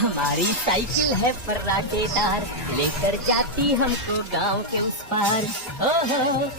हमारी साइकिल है फर्राटेदार, लेकर जाती हमको गांव के उस पार। ओहो,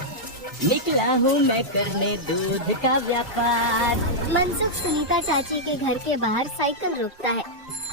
निकला हूँ मैं करने दूध का व्यापार। मनसुख सुनीता चाची के घर के बाहर साइकिल रोकता है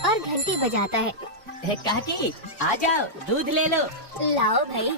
और घंटी बजाता है। काकी आ जाओ, दूध ले लो। लाओ भाई,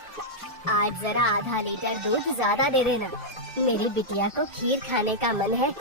आज जरा आधा लीटर दूध ज्यादा दे देना, मेरी बिटिया को खीर खाने का मन है।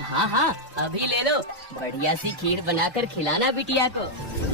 हाँ हाँ, अभी ले लो, बढ़िया सी खीर बनाकर खिलाना बिटिया को।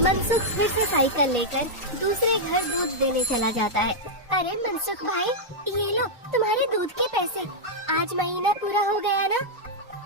मनसुख फिर से साइकिल लेकर दूसरे घर दूध देने चला जाता है। अरे मनसुख भाई, ये लो तुम्हारे दूध के पैसे, आज महीना पूरा हो गया ना?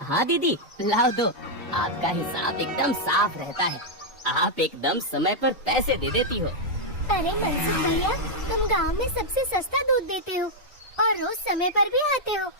हाँ दीदी, लाओ दो। आपका हिसाब एकदम साफ रहता है, आप एकदम समय पर पैसे दे देती हो। अरे मनसुख भैया, तुम गांव में सबसे सस्ता दूध देते हो और रोज समय पर भी आते हो,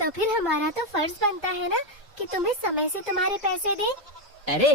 तो फिर हमारा तो फर्ज बनता है ना कि तुम्हें समय से तुम्हारे पैसे दें। अरे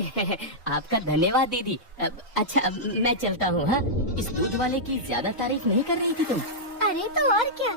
आपका धन्यवाद दीदी। अच्छा मैं चलता हूँ। हाँ, इस दूध वाले की ज्यादा तारीफ नहीं कर रही थी तुम? अरे तो और क्या,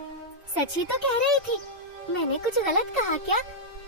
सच ही तो कह रही थी, मैंने कुछ गलत कहा क्या?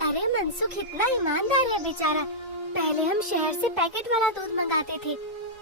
अरे मनसुख इतना ईमानदार है बेचारा। पहले हम शहर से पैकेट वाला दूध मंगाते थे,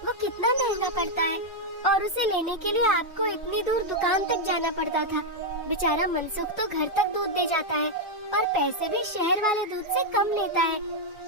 वो कितना महंगा पड़ता है, और उसे लेने के लिए आपको इतनी दूर दुकान तक जाना पड़ता था। बेचारा मनसुख तो घर तक दूध दे जाता है और पैसे भी शहर वाले दूध से कम लेता है।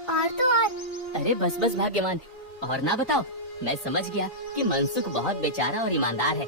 और तो और। अरे बस बस भाग्यवान, और ना बताओ। मैं समझ गया कि मनसुख बहुत बेचारा और ईमानदार है।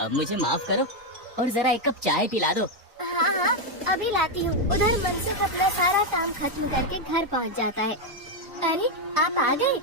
अब मुझे माफ करो और जरा एक कप चाय पिला दो। हाँ हाँ, अभी लाती हूँ। उधर मनसुख अपना सारा काम खत्म करके घर पहुँच जाता है। अरे आप आ गए,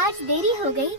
आज देरी हो गई।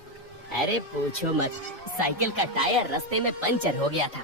अरे पूछो मत, साइकिल का टायर रास्ते में पंचर हो गया था,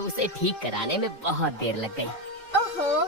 उसे ठीक कराने में बहुत देर लग गई। ओहो,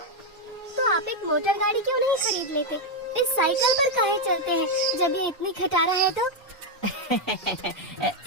तो आप एक मोटर गाड़ी क्यों नहीं खरीद लेते? इस साइकिल पर काहे चलते हैं जब ये इतनी खटारा है तो?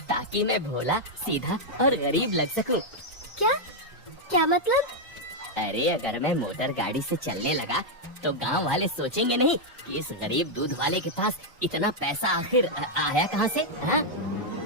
ताकि मैं भोला, सीधा और गरीब लग सकूं। क्या क्या मतलब? अरे अगर मैं मोटर गाड़ी से चलने लगा तो गांव वाले सोचेंगे नहीं कि इस गरीब दूध वाले के पास इतना पैसा आखिर आया कहाँ से? हाँ?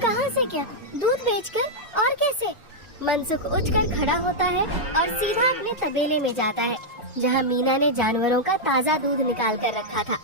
कहाँ से क्या? दूध बेचकर? और कैसे? मनसुख उठकर खड़ा होता है और सीधा अपने तबेले में जाता है, जहाँ मीना ने जानवरों का ताज़ा दूध निकाल कर रखा था।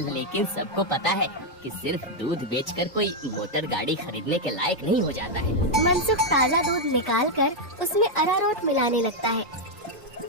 लेकिन सबको पता है कि सिर्फ दूध बेचकर कोई मोटर गाड़ी खरीदने के लायक नहीं हो जाता है। मनसुख ताज़ा दूध निकाल कर उसमें अरारोट मिलाने लगता है।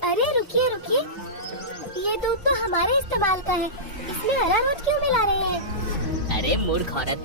अरे रुकिए रुकिए, ये दूध तो हमारे इस्तेमाल का है, इसमें अरारोट क्यों मिला रहे हैं? अरे मूर्ख औरत,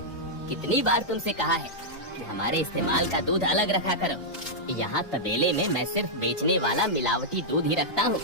कितनी बार तुमसे कहा है कि हमारे इस्तेमाल का दूध अलग रखा करो। यहाँ तबेले में मैं सिर्फ बेचने वाला मिलावटी दूध ही रखता हूँ।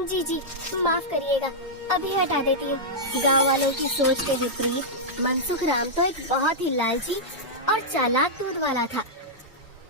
जी जी, माफ करिएगा, अभी हटा देती हूँ। गाँव वालों की सोच के विपरीत मनसुख राम तो एक बहुत ही लालची और चालाक दूध वाला था।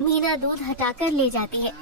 मीना दूध हटाकर ले जाती है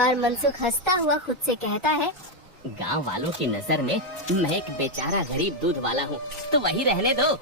और मनसुख हंसता हुआ खुद से कहता है, गांव वालों की नजर में मैं एक बेचारा गरीब दूध वाला हूँ, तो वही रहने दो।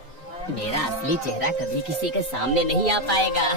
मेरा असली चेहरा कभी किसी के सामने नहीं आ पाएगा।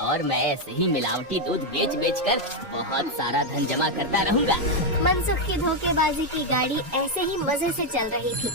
और मैं ऐसे ही मिलावटी दूध बेच बेच कर बहुत सारा धन जमा करता रहूंगा। मनसुख की धोखेबाजी की गाड़ी ऐसे ही मजे से चल रही थी।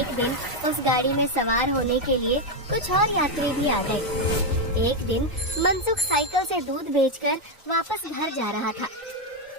एक दिन उस गाड़ी में सवार होने के लिए कुछ और यात्री भी आ गए। एक दिन मनसुख साइकिल से दूध बेचकर वापस घर जा रहा था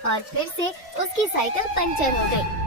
और फिर से उसकी साइकिल पंचर हो गई।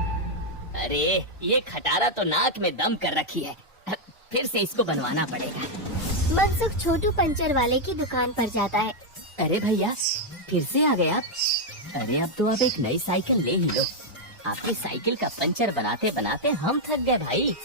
अरे ये खटारा तो नाक में दम कर रखी है, फिर से इसको बनवाना पड़ेगा। मनसुख छोटू पंचर वाले की दुकान पर जाता है। अरे भैया, फिर से आ गए आप? अरे अब तो आप एक नई साइकिल ले ही लो, आपकी साइकिल का पंचर बनाते बनाते हम थक गए भाई।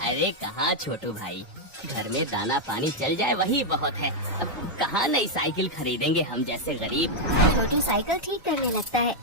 अरे कहाँ छोटू भाई, घर में दाना पानी चल जाए वही बहुत है। अब कहाँ नई साइकिल खरीदेंगे हम जैसे गरीब। छोटू साइकिल ठीक करने लगता है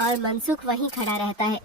और मनसुख वहीं खड़ा रहता है।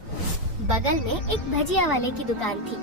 बगल में एक भजिया वाले की दुकान थी।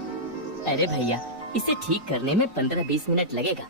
अरे भैया, इसे ठीक करने में 15-20 मिनट लगेगा,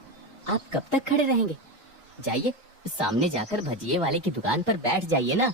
आप कब तक खड़े रहेंगे? जाइए सामने जाकर भजिए वाले की दुकान पर बैठ जाइए ना।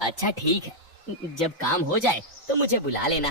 अच्छा ठीक है, जब काम हो जाए तो मुझे बुला लेना।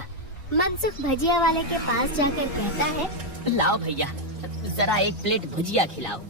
मनसुख भजिया वाले के पास जाकर कहता है, लाओ भैया, जरा एक प्लेट भुजिया खिलाओ।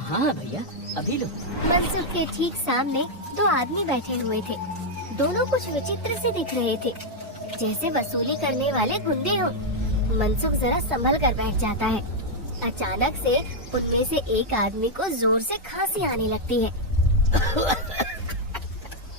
हाँ भैया, अभी लो। मनसुख के ठीक सामने दो आदमी बैठे हुए थे। दोनों कुछ विचित्र से दिख रहे थे, जैसे वसूली करने वाले गुंडे हों। मनसुख जरा संभल कर बैठ जाता है। अचानक से उनमें से एक आदमी को जोर से खांसी आने लगती है।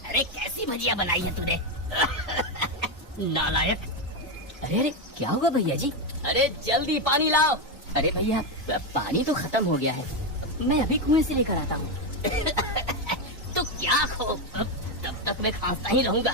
अरे कैसी भजिया बनाई है तूने? नालायक, अरे अरे क्या हुआ भैया जी? अरे जल्दी पानी लाओ। अरे भैया पानी तो खत्म हो गया है, मैं अभी कुएं से लेकर आता हूँ। तो क्या खो, तब तक मैं खांसता ही रहूंगा।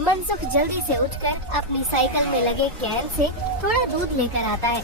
मनसुख जल्दी से उठकर अपनी साइकिल में लगे कैन से थोड़ा दूध लेकर आता है।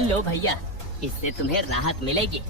लो भैया, इससे तुम्हें राहत मिलेगी।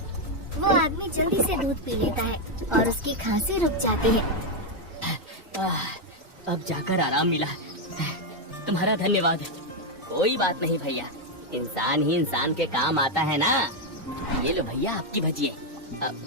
वो आदमी जल्दी से दूध पी लेता है और उसकी खांसी रुक जाती है। अब जाकर आराम मिला, तुम्हारा धन्यवाद। कोई बात नहीं भैया, इंसान ही इंसान के काम आता है ना। ये लो भैया आपकी भजिए।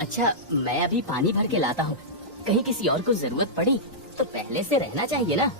अच्छा मैं अभी पानी भर के लाता हूँ, कहीं किसी और को जरूरत पड़ी तो पहले से रहना चाहिए ना।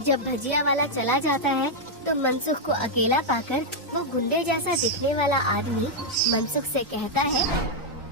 जब भजिया वाला चला जाता है तो मनसुख को अकेला पाकर वो गुंडे जैसा दिखने वाला आदमी मनसुख से कहता है,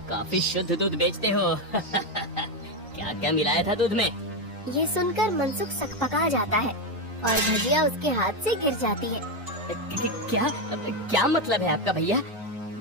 काफी शुद्ध दूध बेचते हो। क्या क्या मिलाया था दूध में? ये सुनकर मनसुख सकपका जाता है और भजिया उसके हाथ से गिर जाती है। क्या क्या मतलब है आपका भैया?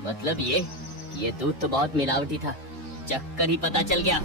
मतलब ये दूध तो बहुत मिलावटी था, चखकर ही पता चल गया।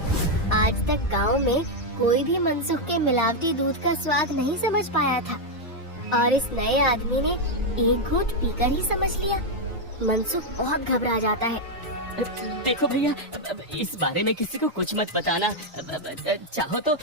आज तक गांव में कोई भी मनसुख के मिलावटी दूध का स्वाद नहीं समझ पाया था और इस नए आदमी ने एक घूंट पीकर ही समझ लिया। मनसुख बहुत घबरा जाता है। देखो भैया, इस बारे में किसी को कुछ मत बताना। चाहो तो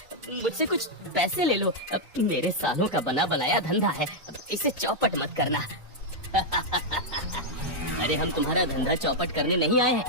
मुझसे कुछ पैसे ले लो, मेरे सालों का बना बनाया धंधा है, इसे चौपट मत करना। अरे हम तुम्हारा धंधा चौपट करने नहीं आए हैं,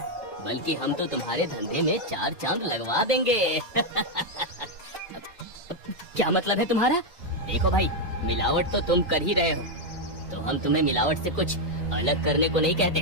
बल्कि हम तो तुम्हारे धंधे में 4 चांद लगवा देंगे। क्या मतलब है तुम्हारा? देखो भाई, मिलावट तो तुम कर ही रहे हो, तो हम तुम्हें मिलावट से कुछ अलग करने को नहीं कहते।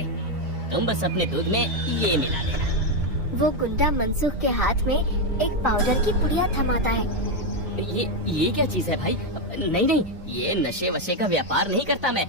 तुम बस अपने दूध में ये मिला देना। वो गुंडा मनसुख के हाथ में एक पाउडर की पुड़िया थमाता है। ये क्या चीज है भाई? नहीं नहीं, ये नशे वशे का व्यापार नहीं करता मैं,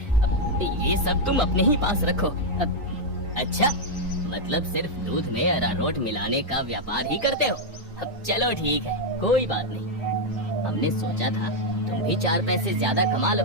ये सब तुम अपने ही पास रखो। अच्छा, मतलब सिर्फ दूध में अरारोट मिलाने का व्यापार ही करते हो? चलो ठीक है, कोई बात नहीं। हमने सोचा था तुम भी 4 पैसे ज्यादा कमा लो,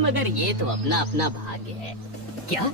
मगर ये तो अपना अपना भाग्य है। क्या?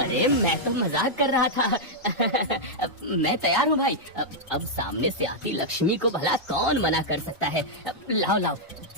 अरे मैं तो मजाक कर रहा था। मैं तैयार हूँ भाई। अब सामने से आती लक्ष्मी को भला कौन मना कर सकता है। लाओ लाओ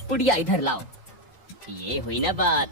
पुड़िया इधर लाओ। ये हुई ना बात।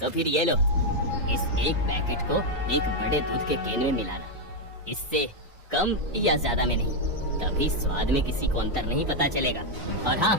तो फिर ये लो, इस एक पैकेट को एक बड़े दूध के केन में मिलाना, इससे कम या ज्यादा में नहीं, तभी स्वाद में किसी को अंतर नहीं पता चलेगा। और हाँ,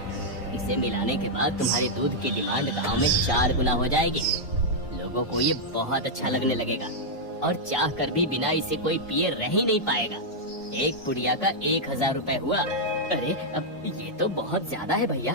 इसे मिलाने के बाद तुम्हारे दूध की डिमांड गांव में 4 गुना हो जाएगी। लोगों को ये बहुत अच्छा लगने लगेगा और चाह कर भी बिना इसे कोई पिए रह ही नहीं पाएगा। एक पुड़िया का 1000 रुपए हुआ। अरे अब ये तो बहुत ज्यादा है भैया।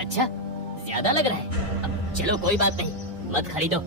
अच्छा ज्यादा लग रहा है? अब चलो कोई बात नहीं, मत खरीदो।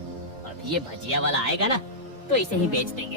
अभी ये भजिया वाला आएगा ना तो इसे ही बेच देंगे।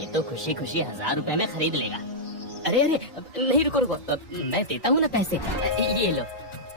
ये तो खुशी खुशी 1000 रुपए में खरीद लेगा। अरे अरे नहीं, रुको रुको, मैं देता हूँ ना पैसे, ये लो।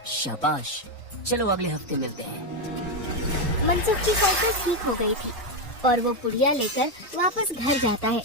शाबाश, चलो अगले हफ्ते मिलते हैं। मनसुख की साइकिल ठीक हो गई थी और वो पुड़िया लेकर वापस घर जाता है।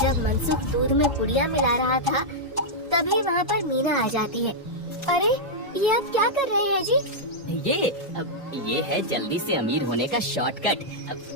जब मनसुख दूध में पुड़िया मिला रहा था, तभी वहाँ पर मीना आ जाती है। अरे ये आप क्या कर रहे हैं जी? ये है जल्दी से अमीर होने का शॉर्टकट।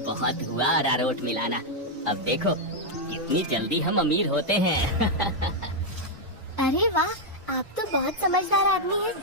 बहुत हुआ अरारोट मिलाना, अब देखो कितनी जल्दी हम अमीर होते हैं। अरे वाह, आप तो बहुत समझदार आदमी हैं।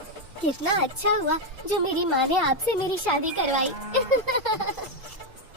कितना अच्छा हुआ जो मेरी माँ ने आपसे मेरी शादी करवाई।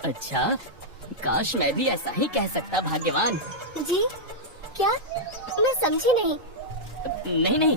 अच्छा, काश मैं भी ऐसा ही कह सकता भाग्यवान। जी क्या? मैं समझी नहीं। नहीं नहीं,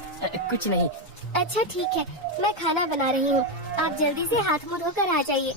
कुछ नहीं। अच्छा ठीक है, मैं खाना बना रही हूँ, आप जल्दी से हाथ मुँह धोकर आ जाइए।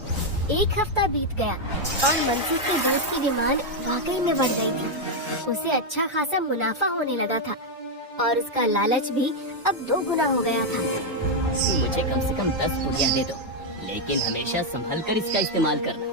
1 हफ्ता बीत गया और मनसुख की दूध की डिमांड वाकई में बढ़ गई थी। उसे अच्छा खासा मुनाफा होने लगा था और उसका लालच भी अब 2 गुना हो गया था। मुझे कम से कम 10 पुड़िया दे दो, लेकिन हमेशा संभल कर इसका इस्तेमाल करना।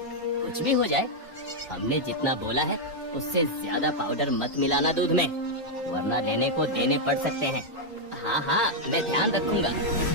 कुछ भी हो जाए, हमने जितना बोला है उससे ज्यादा पाउडर मत मिलाना दूध में, वरना लेने को देने पड़ सकते हैं। हाँ हाँ, मैं ध्यान रखूंगा।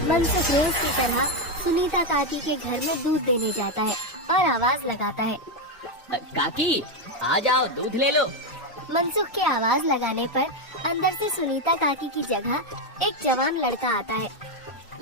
मनसुख रोज की तरह सुनीता काकी के घर में दूध देने जाता है और आवाज लगाता है, काकी आ जाओ, दूध ले लो। मनसुख के आवाज लगाने पर अंदर से सुनीता काकी की जगह एक जवान लड़का आता है।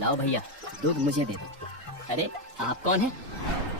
लाओ भैया, दूध मुझे दे दो। अरे आप कौन है?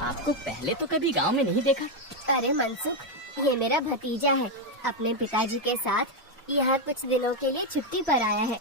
आपको पहले तो कभी गांव में नहीं देखा। अरे मनसुख, ये मेरा भतीजा है, अपने पिताजी के साथ यहाँ कुछ दिनों के लिए छुट्टी पर आया है।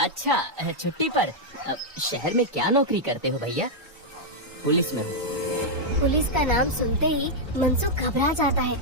अच्छा, छुट्टी पर? शहर में क्या नौकरी करते हो भैया? पुलिस में हूँ। पुलिस का नाम सुनते ही मनसुख घबरा जाता है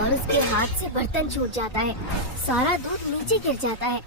और उसके हाथ से बर्तन छूट जाता है। सारा दूध नीचे गिर जाता है।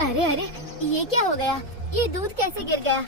अरे अरे, ये क्या हो गया? ये दूध कैसे गिर गया?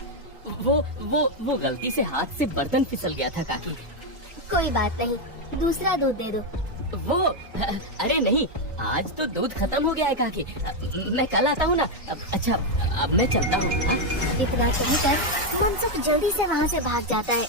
वो गलती से हाथ से बर्तन फिसल गया था काकी। कोई बात नहीं, दूसरा दूध दे दो। अरे नहीं, आज तो दूध खत्म हो गया है काकी। मैं कल आता हूँ ना। अच्छा, अब मैं चलता हूँ। इतना कहकर मनसुख जल्दी से वहाँ से भाग जाता है।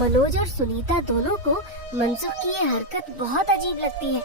मनोज और सुनीता दोनों को मनसुख की ये हरकत बहुत अजीब लगती है।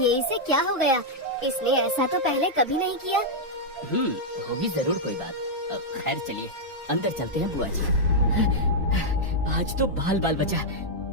ये इसे क्या हो गया? इसने ऐसा तो पहले कभी नहीं किया। होगी जरूर कोई बात। खैर चलिए, अंदर चलते हैं बुआ जी। आज तो बाल बाल बचा।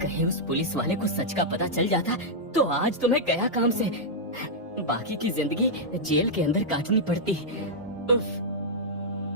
कहीं उस पुलिस वाले को सच का पता चल जाता तो आज तो मैं गया काम से। बाकी की जिंदगी जेल के अंदर काटनी पड़ती।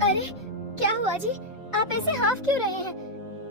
अरे क्या हुआ जी? आप ऐसे हाफ क्यों रहे हैं?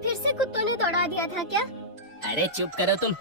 फिर से कुत्तों ने दौड़ा दिया था क्या? अरे चुप करो तुम।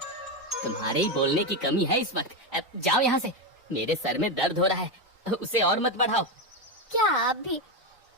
तुम्हारे ही बोलने की कमी है इस वक्त। जाओ यहाँ से। मेरे सर में दर्द हो रहा है, उसे और मत बढ़ाओ। क्या आप भी?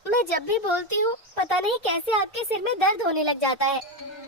मैं जब भी बोलती हूँ पता नहीं कैसे आपके सिर में दर्द होने लग जाता है।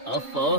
ओफो,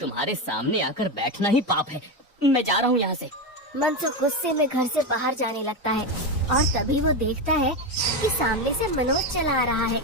तुम्हारे सामने आकर बैठना ही पाप है। मैं जा रहा हूँ यहाँ से। मनसुख गुस्से में घर से बाहर जाने लगता है और तभी वो देखता है कि सामने से मनोज चला आ रहा है।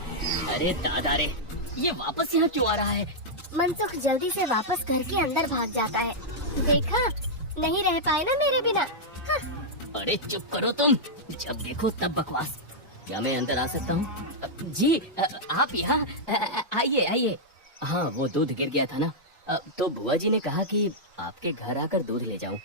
अरे दादा रे, ये वापस यहाँ क्यों आ रहा है? मनसुख जल्दी से वापस घर के अंदर भाग जाता है। देखा, नहीं रह पाए ना मेरे बिना। अरे चुप करो तुम, जब देखो तब बकवास। क्या मैं अंदर आ सकता हूँ? जी आप यहाँ आइए आइए। हाँ, वो दूध गिर गया था ना, तो बुआ जी ने कहा कि आपके घर आकर दूध ले जाऊं।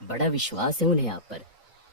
बड़ा विश्वास है उन्हें आप पर।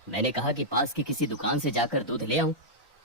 मैंने कहा कि पास की किसी दुकान से जाकर दूध ले आऊं,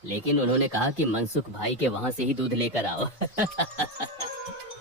लेकिन उन्होंने कहा कि मनसुख भाई के वहाँ से ही दूध लेकर आओ।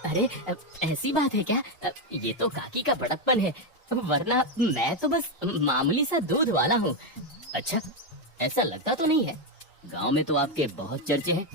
अरे ऐसी बात है क्या? ये तो काकी का बड़कपन है, वरना मैं तो बस मामूली सा दूध वाला हूँ। अच्छा, ऐसा लगता तो नहीं है। गांव में तो आपके बहुत चर्चे हैं।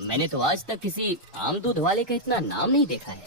मैंने तो आज तक किसी आम दूध वाले का इतना नाम नहीं देखा है।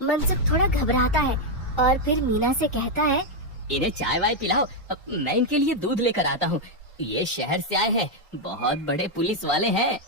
मनसुख थोड़ा घबराता है और फिर मीना से कहता है, इन्हें चाय वाय पिलाओ, मैं इनके लिए दूध लेकर आता हूँ। ये शहर से आए हैं, बहुत बड़े पुलिस वाले हैं।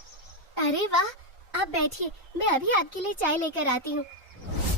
अरे वाह, आप बैठिए, मैं अभी आपके लिए चाय लेकर आती हूँ।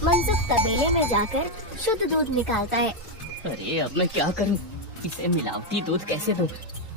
मनसुख तबेले में जाकर शुद्ध दूध निकालता है। अरे अब मैं क्या करूँ? इसे मिलावटी दूध कैसे दूँ?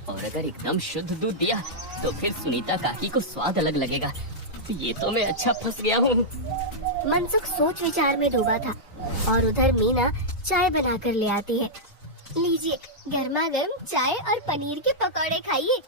और अगर एकदम शुद्ध दूध दिया तो फिर सुनीता काकी को स्वाद अलग लगेगा। ये तो मैं अच्छा फंस गया हूँ। मनसुख सोच विचार में डूबा था और उधर मीना चाय बनाकर ले आती है। लीजिए, गर्मा गर्म चाय और पनीर के पकौड़े खाइए।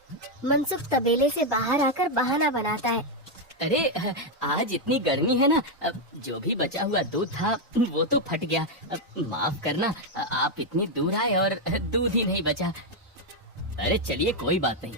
मनसुख तबेले से बाहर आकर बहाना बनाता है। अरे आज इतनी गर्मी है ना, जो भी बचा हुआ दूध था वो तो फट गया। माफ करना, आप इतनी दूर आए और दूध ही नहीं बचा। अरे चलिए, कोई बात नहीं।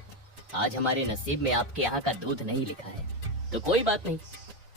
आज हमारे नसीब में आपके यहाँ का दूध नहीं लिखा है, तो कोई बात नहीं।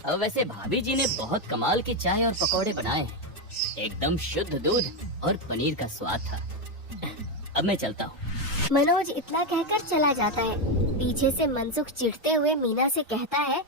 अब वैसे भाभी जी ने बहुत कमाल के चाय और पकौड़े बनाए हैं। एकदम शुद्ध दूध और पनीर का स्वाद था। अब मैं चलता हूँ। मनोज इतना कहकर चला जाता है। पीछे से मनसुख चिढ़ते हुए मीना से कहता है,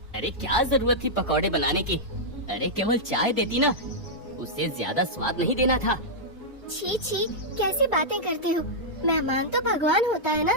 अरे क्या जरूरत थी पकौड़े बनाने की? अरे केवल चाय देती ना, उससे ज्यादा स्वाद नहीं देना था। छी छी, कैसी बातें करते हो? मेहमान तो भगवान होता है ना।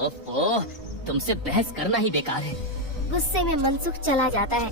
ओफो, तुमसे बहस करना ही बेकार है। गुस्से में मनसुख चला जाता है।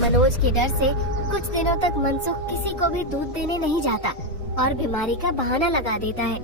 मनोज के डर से कुछ दिनों तक मनसुख किसी को भी दूध देने नहीं जाता और बीमारी का बहाना लगा देता है।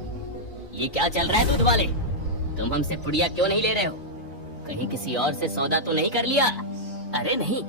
ये क्या चल रहा है दूध वाले? तुम हमसे पुड़िया क्यों नहीं ले रहे हो? कहीं किसी और से सौदा तो नहीं कर लिया? अरे नहीं,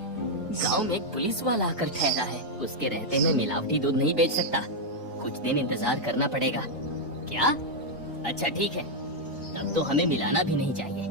गांव में एक पुलिस वाला आकर ठहरा है। उसके रहते मैं मिलावटी दूध नहीं बेच सकता। कुछ दिन इंतजार करना पड़ेगा। क्या? अच्छा ठीक है, तब तो हमें मिलाना भी नहीं चाहिए।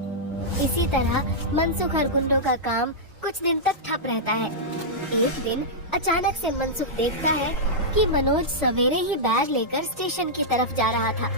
इसी तरह मनसुख और गुंडों का काम कुछ दिन तक ठप रहता है। एक दिन अचानक से मनसुख देखता है कि मनोज सवेरे ही बैग लेकर स्टेशन की तरफ जा रहा था।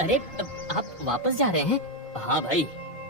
अरे आप वापस जा रहे हैं? हाँ भाई,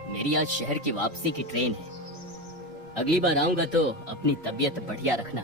मेरी आज शहर की वापसी की ट्रेन है। अगली बार आऊंगा तो अपनी तबीयत बढ़िया रखना,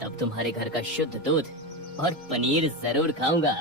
तब तुम्हारे घर का शुद्ध दूध और पनीर जरूर खाऊंगा।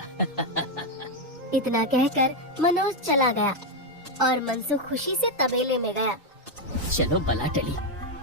इतना कहकर मनोज चला गया और मनसुख खुशी से तबेले में गया। चलो बला टली,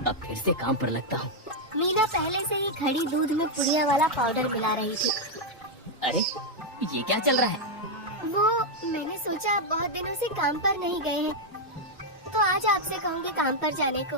अब फिर से काम पर लगता हूँ। मीना पहले से ही खड़ी दूध में पुड़िया वाला पाउडर मिला रही थी। अरे ये क्या चल रहा है? वो मैंने सोचा आप बहुत दिनों से काम पर नहीं गए हैं, तो आज आपसे कहूँगी काम पर जाने को।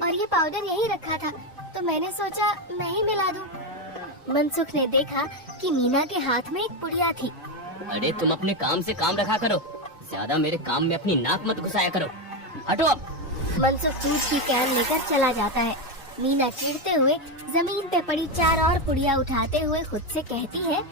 और ये पाउडर यहीं रखा था, तो मैंने सोचा मैं ही मिला दूं। मनसुख ने देखा कि मीना के हाथ में एक पुड़िया थी। अरे तुम अपने काम से काम रखा करो, ज्यादा मेरे काम में अपनी नाक मत घुसाया करो। हटो अब। मनसुख दूध की कैन लेकर चला जाता है। मीना चिढ़ते हुए जमीन पे पड़ी 4 और पुड़िया उठाते हुए खुद से कहती है,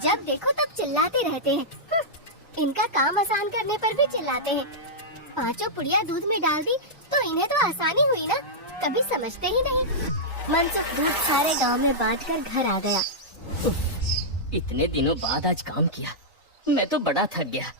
जब देखो तब चिल्लाते रहते हैं। इनका काम आसान करने पर भी चिल्लाते हैं। 5 पुड़िया दूध में डाल दी तो इन्हें तो आसानी हुई ना, कभी समझते ही नहीं। मनसुख दूध सारे गांव में बांटकर घर आ गया। इतने दिनों बाद आज काम किया, मैं तो बड़ा थक गया।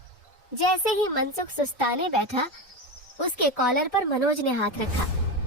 जैसे ही मनसुख सुस्ताने बैठा, उसके कॉलर पर मनोज ने हाथ रखा।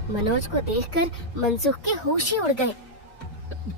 मनोज को देखकर मनसुख के होश ही उड़ गए।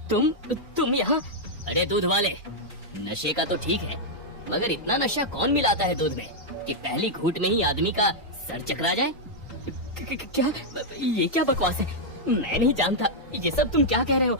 तुम यहाँ? अरे दूध वाले, नशे का तो ठीक है, मगर इतना नशा कौन मिलाता है दूध में कि पहली घूंट में ही आदमी का सर चकरा जाए? क्या ये क्या बकवास है? मैं नहीं जानता ये सब तुम क्या कह रहे हो।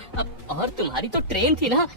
और तुम्हारी तो ट्रेन थी ना?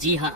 जी हाँ,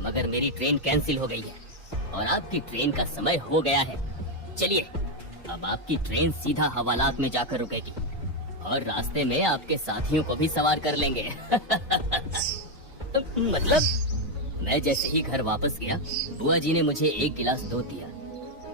मगर मेरी ट्रेन कैंसिल हो गई है और आपकी ट्रेन का समय हो गया है। चलिए, अब आपकी ट्रेन सीधा हवालात में जाकर रुकेगी और रास्ते में आपके साथियों को भी सवार कर लेंगे। मतलब मैं जैसे ही घर वापस गया, बुआ जी ने मुझे 1 गिलास दूध दिया।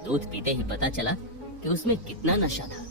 दूध पीते ही पता चला कि उसमें कितना नशा था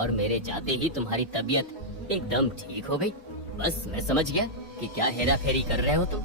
और मेरे जाते ही तुम्हारी तबीयत एकदम ठीक हो गई। बस मैं समझ गया कि क्या हेरा फेरी कर रहे हो तुम।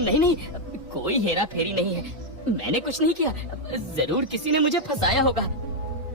नहीं, कोई हेरा फेरी नहीं है, मैंने कुछ नहीं किया। जरूर किसी ने मुझे फंसाया होगा।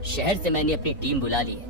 शहर से मैंने अपनी टीम बुला ली है,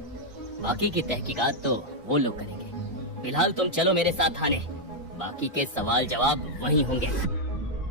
बाकी की तहकीकात तो वो लोग करेंगे। फिलहाल तुम चलो मेरे साथ थाने, बाकी के सवाल जवाब वहीं होंगे।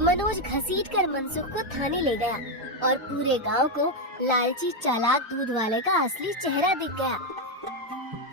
मनोज घसीटकर मनसुख को थाने ले गया और पूरे गांव को लालची चालाक दूध वाले का असली चेहरा दिख गया।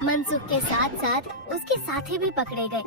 मनसुख के साथ साथ उसके साथी भी पकड़े गए।